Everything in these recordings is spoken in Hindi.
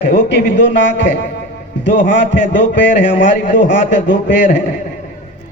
वो की भी दो नाक है, दो हाथ है, दो पैर है। हमारी दो हाथ है, दो पैर है।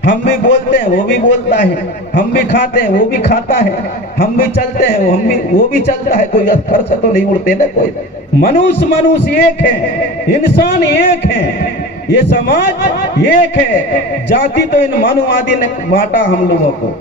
हम भी बोलते हैं, वो भी बोलता है। हम भी खाते हैं, वो भी खाता है। हम भी चलते हैं, वो भी चलता है। कोई फर्क तो नहीं उड़ते ना कोई। मनुष्य एक है, इंसान एक है, ये समाज एक है। जाति तो इन मानववादी ने बांटा हम लोगों को।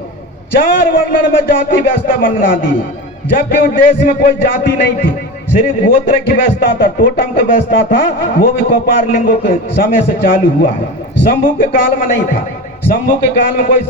4 वर्णन में जाति व्यवस्था बना दी, जबकि उस देश में कोई जाति नहीं थी, सिर्फ गोत्र की व्यवस्था था, टोटम की व्यवस्था था। वो भी कपार लिंगों के समय से चालू हुआ है। शंभू के काल में नहीं था। शंभू के काल में कोई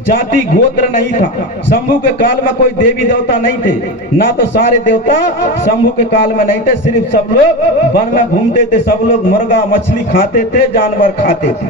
जाति गोत्र नहीं था। शंभू के काल में कोई देवी देवता नहीं थे, ना तो सारे देवता शंभू के काल में नहीं थे। सिर्फ सब लोग वन में घूमते थे, सब लोग मुर्गा मछली खाते थे, जानवर खाते थे।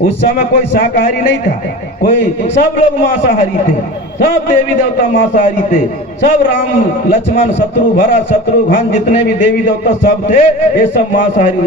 उस समय कोई शाकाहारी नहीं था, सब लोग मांसाहारी थे। सब देवी देवता मांसाहारी थे। सब राम लक्ष्मण शत्रु भरत शत्रुघ्न जितने भी देवी देवता सब थे, ये सब मांसाहारी।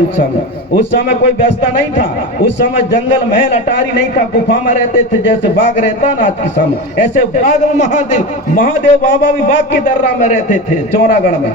उस समय कोई व्यवस्था नहीं था। उस समय जंगल महल अटारी नहीं था, गुफा में रहते थे। जैसे बाघ रहता ना आज के समय, ऐसे बाघ में महादेव बाबा भी बाघ की दर्रा में रहते थे, चौरागढ़ में।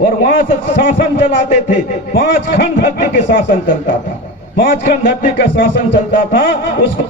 और वहां से शासन चलाते थे। 5 खंड धरती के शासन चलता था। 5 खंड धरती का शासन चलता था। उसको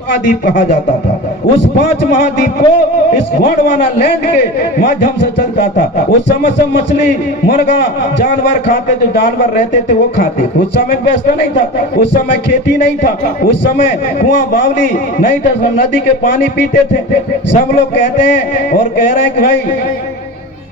महाद्वीप कहा जाता था। उस 5 महाद्वीप को इस गोंडवाना लैंड के माध्यम से चलता था। उस समय सब मछली मुर्गा जानवर खाते, जो जानवर रहते थे वो खाते थे। उस समय व्यवस्था नहीं था। उस समय खेती नहीं था। उस समय कुआं बावली नहीं था, सब नदी के पानी पीते थे। सब लोग कहते हैं और कह रहे हैं कि भाई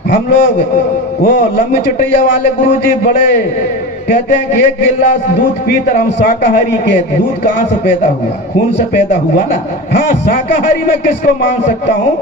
हम लोग वो लंबी चुटैया वाले गुरुजी बड़े कहते हैं कि 1 गिलास दूध पीकर हम शाकाहारी के। दूध कहाँ से पैदा हुआ? खून से पैदा हुआ ना। हाँ, शाकाहारी मैं किसको मान सकता हूँ?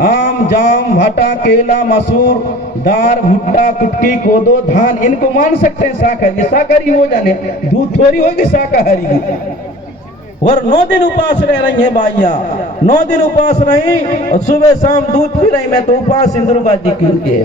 आम जाम भटा केला मसूर दार भुट्टा कुटकी कोदो धान, इनको मान सकते हैं शाकाहारी। शाकाहारी हो जाने, दूध थोड़ी होगी शाकाहारी की। और 9 दिन उपास रह रही है भाइया, 9 दिन उपास रही और सुबह शाम दूध पी रही। मैं तो उपास इंद्रुबा जी की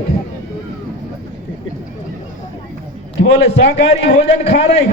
बोले शाकाहारी भोजन खा रही।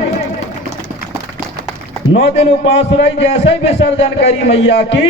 9 दिन उपास रही, जैसे विसर्जन करी मैया की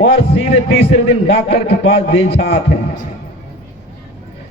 और सीधे तीसरे दिन डॉक्टर के पास दे जाते हैं।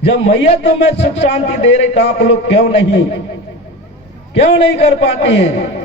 जब मैया तुम्हें सुख शांति दे रही तो आप लोग क्यों नहीं कर पाती हैं?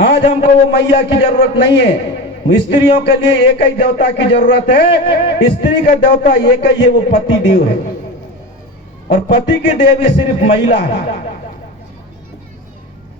आज हमको वो मैया की जरूरत नहीं है। स्त्रियों के लिए एक ही देवता की जरूरत है। स्त्री का देवता एक ही है, वो पति देव है। और पति की देवी सिर्फ महिला है।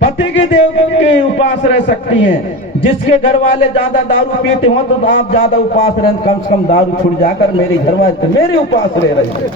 पति की देव के उपास रह सकती हैं। जिसके घर वाले ज्यादा दारू पीते हो तो आप ज्यादा उपास रहे, कम से कम दारू छूट जाकर मेरे घर वाले मेरे उपास रह रही है,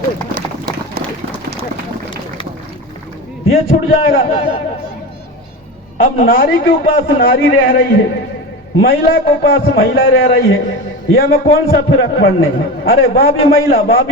ये छूट जाएगा। अब नारी के उपास नारी रह रही है, महिला के उपास महिला रह रही है। ये हमें कौन सा फर्क पड़ने? अरे बाबी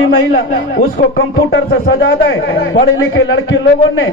महिला उसको कंप्यूटर से सजा दे। पढ़े लिखे लड़के लोगों ने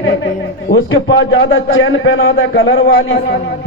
उसके पास ज्यादा चैन पहना दे कलर वाली,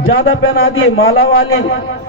ज्यादा पहना दिए माला वाली,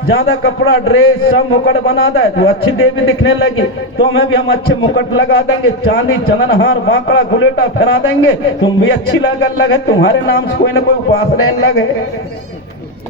ज्यादा कपड़ा ड्रेस सब मुकुट बना दे तो अच्छी देवी दिखने लगी। तो हमें भी हम अच्छे मुकुट लगा देंगे, चांदी चंदनहार बांकड़ा गुलेटा फहरा देंगे, तुम भी अच्छी लगे, तुम्हारे नाम से कोई ना कोई उपास रहने लगे।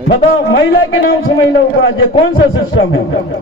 बताओ, महिला के नाम से महिला उपास, ये कौन सा सिस्टम है?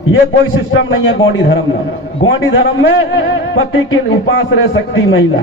ये कोई सिस्टम नहीं है गौंडी धर्म में। गौंडी धर्म में पति के उपास रह सकती महिला,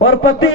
और पति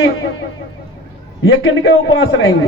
ये किनके उपास रहेंगे?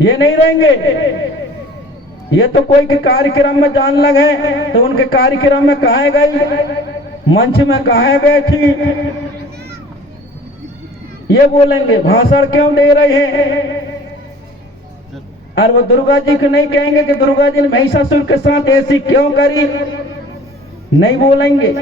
ये नहीं रहेंगे। ये तो कोई के कार्यक्रम में जान लगे तो उनके कार्यक्रम में कहाँ गई, मंच में कहाँ बैठी, ये बोलेंगे भाषण क्यों दे रहे हैं। और वो दुर्गा जी को नहीं कहेंगे कि दुर्गा जी ने महिषासुर के साथ ऐसी क्यों करी, नहीं बोलेंगे।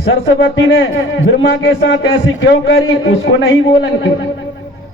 सरस्वती ने ब्रह्मा के साथ ऐसी क्यों करी, उसको नहीं बोलेंगे।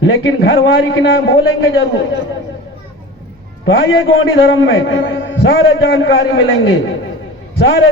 लेकिन घरवाली के नाम बोलेंगे जरूर। तो आइए गौंडी धर्म में सारे जानकारी मिलेंगे, सारे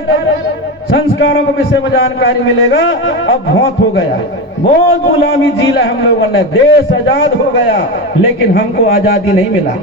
संस्कारों के विषय में जानकारी मिलेगा। अब बहुत हो गया, बहुत गुलामी जीला हम लोगों ने। देश आजाद हो गया लेकिन हमको आजादी नहीं मिला।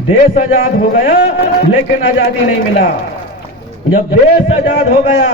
देश आजाद हो गया लेकिन आजादी नहीं मिला। जब देश आजाद हो गया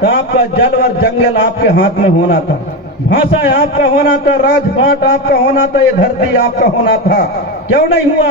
तो आपका जल और जंगल आपके हाथ में होना था, भाषा आपका होना था, राजपाट आपका होना था, ये धरती आपका होना था। क्यों नहीं हुआ?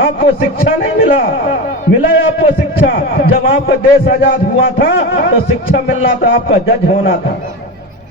आपको शिक्षा नहीं मिला है आपको शिक्षा। जब आपका देश आजाद हुआ था तो शिक्षा मिलना था, आपका जज होना था।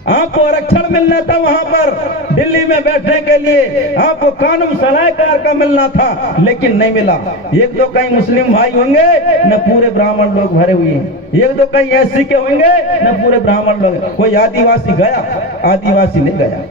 आपको आरक्षण मिलना था वहां पर दिल्ली में बैठने के लिए, आपको कानून सलाहकार का मिलना था, लेकिन नहीं मिला। एक दो कहीं मुस्लिम भाई होंगे न पूरे ब्राह्मण लोग भरे हुए हैं, एक दो कहीं एससी के होंगे न पूरे ब्राह्मण लोग। कोई आदिवासी गया? आदिवासी नहीं गया।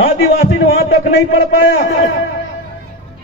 आदिवासी ने वहां तक नहीं पढ़ पाया।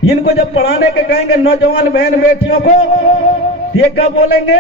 इनको जब पढ़ाने के कहेंगे नौजवान बहन बेटियों को, ये क्या बोलेंगे?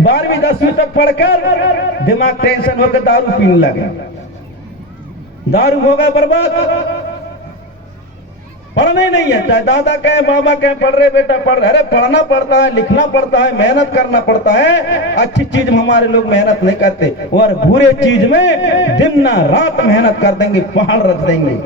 12वीं 10वीं तक पढ़कर दिमाग टेंशन होकर दारू पीने लगे, दारू होगा बर्बाद। पढ़ना ही नहीं है, चाहे दादा कहे बाबा कहे पढ़ रहे बेटा पढ़ रहे। अरे पढ़ना पड़ता है, लिखना पड़ता है, मेहनत करना पड़ता है। अच्छी चीज में हमारे लोग मेहनत नहीं करते और बुरे चीज में दिन ना रात मेहनत कर देंगे, पहाड़ रख देंगे।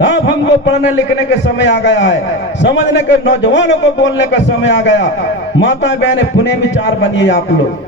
अब हमको पढ़ने लिखने का समय आ गया है, समझने के, नौजवानों को बोलने का समय आ गया। माता बहने पुणे विचार बनिए आप लोग,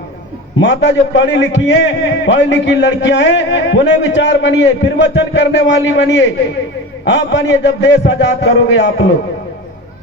माता जो पढ़ी लिखी है, पढ़ी लिखी लड़कियां हैं, पुणे विचार बनिए, फिर वचन करने वाली बनिए। आप बनिए जब देश आजाद करोगे आप लोग,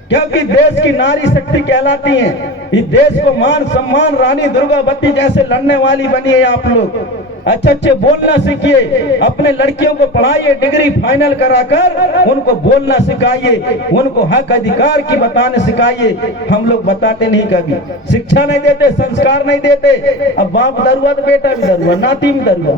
क्योंकि देश की नारी शक्ति कहलाती है। इस देश को मान सम्मान रानी दुर्गावती जैसे लड़ने वाली बनिए आप लोग। अच्छे अच्छे बोलना सीखिए, अपने लड़कियों को पढ़ाइए, डिग्री फाइनल कराकर उनको बोलना सिखाइए, उनको हक अधिकार की बताने सिखाइए। हम लोग बताते नहीं, कभी शिक्षा नहीं देते, संस्कार नहीं देते। अब बाप दरुआ तो बेटा भी दरुआ, नाती भी दरुआ,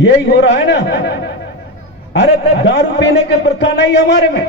यही हो रहा है ना। अरे दारू पीने की प्रथा नहीं हमारे में,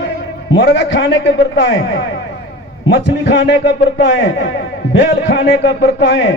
मुर्गा खाने की प्रथा है, मछली खाने का प्रथा है, बैल खाने का प्रथा है,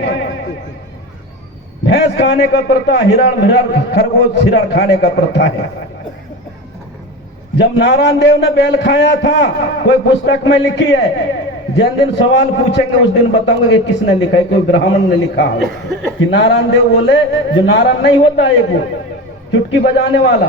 भैंस खाने का प्रथा, हिरण खरगोश हिरण खाने का प्रथा है। जब नारायण देव ने बैल खाया था, कोई पुस्तक में लिखी है, जिन दिन सवाल पूछेंगे उस दिन बताऊंगा कि किसने लिखा है। कोई ब्राह्मण ने लिखा हो कि नारायण देव बोले, जो नारायण नहीं होता एक वो चुटकी बजाने वाला,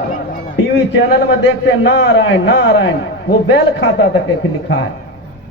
टीवी चैनल में देखते हैं नारायण नारायण, वो बैल खाता था कैसे लिखा है।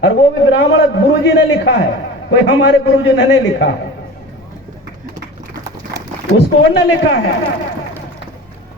और वो भी ब्राह्मण गुरुजी ने लिखा है, कोई हमारे गुरुजी ने नहीं लिखा है, उसको उन्होंने लिखा है।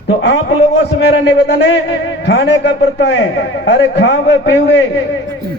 तो आप लोगों से मेरा निवेदन है, खाने का प्रथा है, अरे खाओगे पीओगे।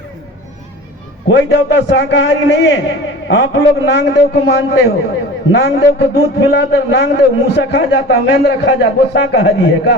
कोई देवता शाकाहारी नहीं है। आप लोग नागदेव को मानते हो, नागदेव को दूध पिलाते, नागदेव मूसा खा जाता, मेंढरा खा जाता, वो शाकाहारी है का?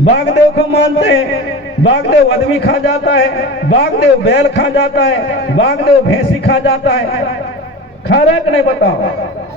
बागदेव को मानते हैं, बागदेव आदमी खा जाता है, बागदेव बैल खा जाता है, बागदेव भैंसी खा जाता है। खा रहे कि नहीं बताओ?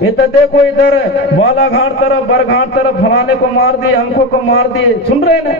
ये तो देखो इधर बालाघाट तरफ, बरघाट तरफ फलाने को मार दिए, हमको को मार दिए, सुन रहे ना?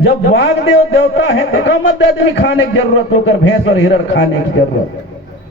जब बागदेव देवता है तो कम आदमी खाने की जरूरत होकर भैंस और हिरण खाने की जरूरत।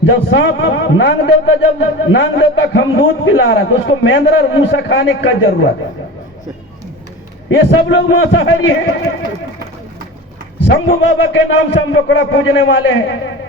जब सांप नाग देवता, जब नाग देवता हम दूध पिला रहा है तो उसको मेंढरा और मूसा खाने का जरूरत है। ये सब लोग मांसाहारी हैं। शंभू बाबा के नाम से हम बकरा पूजने वाले हैं,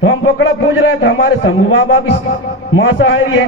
तो हम बकरा पूज रहे हैं, तो हमारे शंभू बाबा भी मांसाहारी है।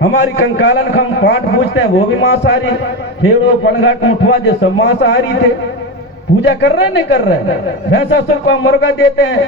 हमारी कंकालन का हम पाठ पूजते हैं, वो भी मांसाहारी। खेड़ो पनघाट मुठवा जो सब मांसाहारी थे, पूजा कर रहे नहीं कर रहे। भैंसासुर को हम मुर्गा देते हैं,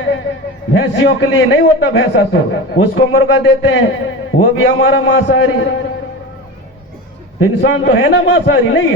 भैंसियों के लिए नहीं होता भैंसासुर, उसको मुर्गा देते हैं, वो भी हमारा मांसाहारी। तो इंसान तो है ना मांसाहारी, नहीं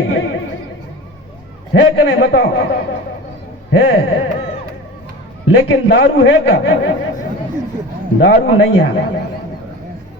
है कि नहीं बताओ? है। लेकिन दारू है क्या? दारू नहीं है,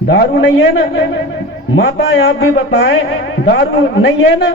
दारू नहीं है ना। माता आप भी बताएं, दारू नहीं है ना?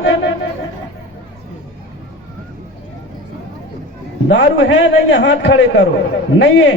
दारू है नहीं है? हाथ खड़े करो, नहीं है।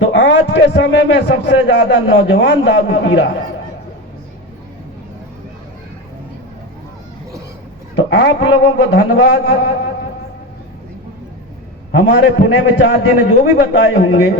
तो आज के समय में सबसे ज्यादा नौजवान दारू पी रहा है। तो आप लोगों को धन्यवाद। हमारे पुणे में 4 दिन जो भी बताए होंगे